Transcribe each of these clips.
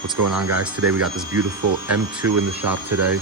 What's going on, guys? Today we got this beautiful M2 in the shop today.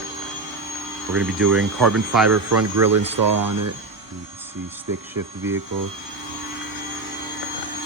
We're going to be doing carbon fiber front grille install on it. You can see stick shift vehicle.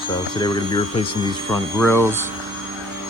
So today we're going to be replacing these front grills.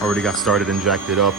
Already got started and jacked it up.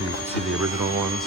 You can see the original ones.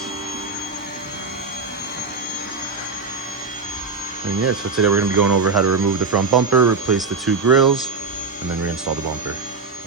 And yeah, so today we're going to be going over how to remove the front bumper, replace the two grills, and then reinstall the bumper.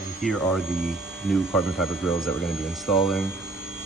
And here are the new carbon fiber grills that we're going to be installing.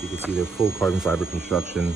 You can see they're full carbon fiber construction,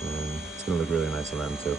and it's going to look really nice on them too.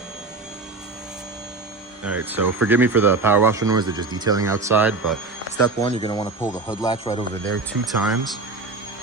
All right, so forgive me for the power washer noise, they're just detailing outside, but step one, you're going to want to pull the hood latch right over there 2 times,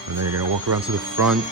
and then you're going to walk around to the front,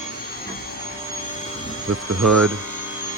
lift the hood,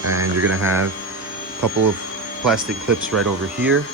and you're going to have a couple of plastic clips right over here.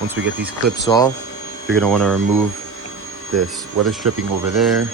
Once we get these clips off, you're going to want to remove this weather stripping over there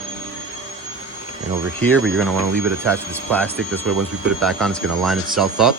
and over here, but you're going to want to leave it attached to this plastic. This way, once we put it back on, it's going to line itself up.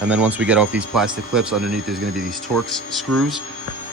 And then once we get off these plastic clips, underneath there's going to be these Torx screws.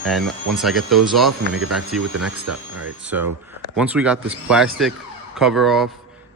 And once I get those off, I'm going to get back to you with the next step. All right, so once we got this plastic cover off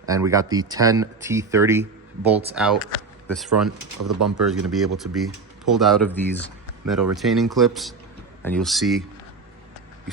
and we got the 10 T30 bolts out, this front of the bumper is going to be able to be pulled out of these metal retaining clips. And you see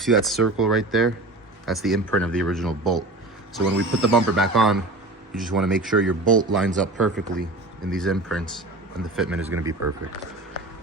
that circle right there? That's the imprint of the original bolt. So when we put the bumper back on, you just want to make sure your bolt lines up perfectly in these imprints, and the fitment is going to be perfect.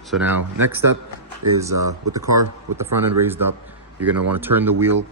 So now, next step is with the car, with the front end raised up, you're going to want to turn the wheel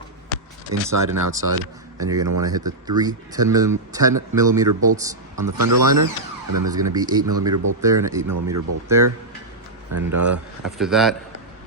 inside and outside, and you're going to want to hit the 3 10 millimeter bolts on the fender liner, and then there's going to be 8 millimeter bolt there and an 8 millimeter bolt there. And after that,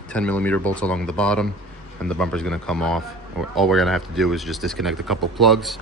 10 millimeter bolts along the bottom, and the bumper is going to come off. All we're going to have to do is just disconnect a couple plugs,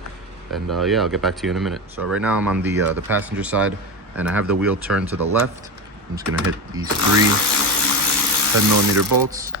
and yeah, I'll get back to you in a minute. So right now I'm on the passenger side, and I have the wheel turned to the left. I'm just going to hit these 3 10 millimeter bolts.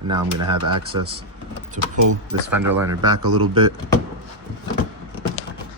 And now I'm going to have access to pull this fender liner back a little bit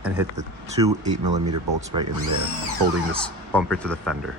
and hit the 2 8 millimeter bolts right in there, holding this bumper to the fender.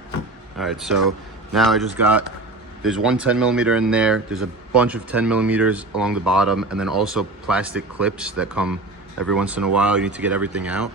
All right, so now I just got, there's 1 10 millimeter in there, there's a bunch of 10 millimeters along the bottom, and then also plastic clips that come every once in a while. You need to get everything out.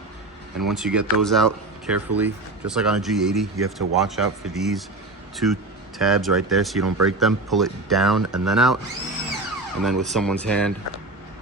And once you get those out carefully, just like on a G80, you have to watch out for these 2 tabs right there so you don't break them. Pull it down and then out. And then with someone's hand,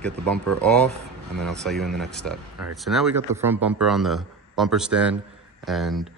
get the bumper off, and then I'll tell you in the next step. All right, so now we got the front bumper on the bumper stand, and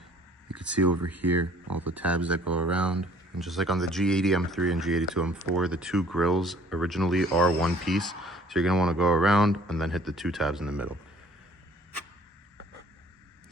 you can see over here all the tabs that go around. And just like on the G80 M3 and G87 M4, the 2 grills originally are one piece. So you're gonna wanna go around and then hit the 2 tabs in the middle.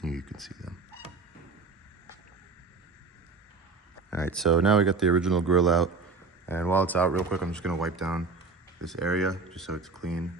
Here you can see them. All right, so now we got the original grill out. And while it's out, real quick, I'm just gonna wipe down this area just so it's clean.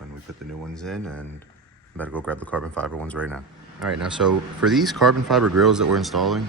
And we put the new ones in, and I'm about to go grab the carbon fiber ones right now. All right, now, so for these carbon fiber grills that we're installing,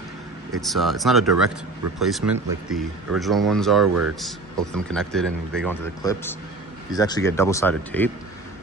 it's not a direct replacement like the original ones are, where it's both of them connected and they go into the clips. These actually get double-sided tape.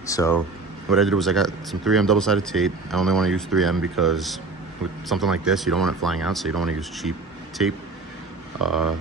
So what I did was I got some 3M double-sided tape. I only want to use 3M because with something like this, you don't want it flying out, so you don't want to use cheap tape. Go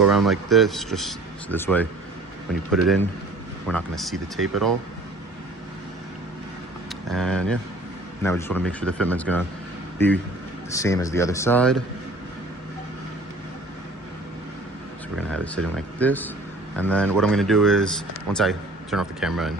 around like this, just so this way, when you put it in, we're not going to see the tape at all. And yeah, now we just want to make sure the fitment's going to be the same as the other side. So we're going to have it sitting like this. And then what I'm going to do is, once I turn off the camera and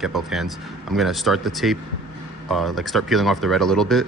get both hands, I'm going to start the tape, start peeling off the red a little bit,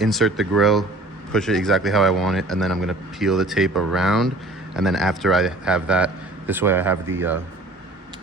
insert the grill, push it exactly how I want it, and then I'm going to peel the tape around. And then after I have that, this way I have the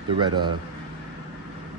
red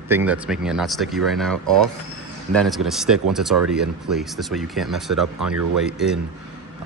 thing that's making it not sticky right now off, and then it's going to stick once it's already in place. This way you can't mess it up on your way in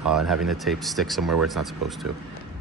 and having the tape stick somewhere where it's not supposed to.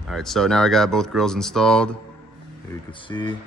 All right, so now I got both grills installed, here you can see,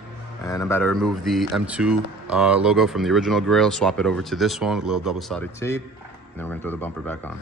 and I'm about to remove the M2 logo from the original grill, swap it over to this one with a little double-sided tape, and then we're going to throw the bumper back on.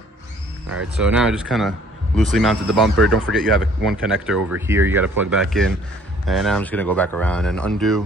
All right, so now I just kind of loosely mounted the bumper. Don't forget you have one connector over here you got to plug back in. And now I'm just gonna go back around and undo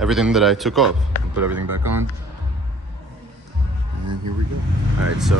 everything that I took off and put everything back on. And then here we go. All right, so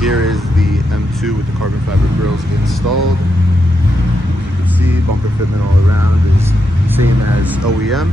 Here is the M2 with the carbon fiber grills installed. As you can see, bumper fitment all around is same as OEM.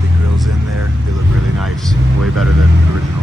The grills in there, they look really nice. Way better than the original.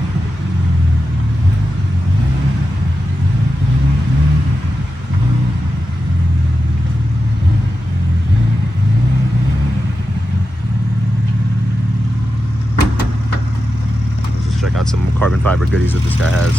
Check out some carbon fiber goodies that this guy has.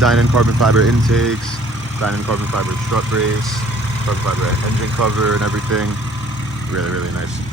Dynon carbon fiber intakes, Dynon carbon fiber strut brace, carbon fiber engine cover and everything. Really, really nice.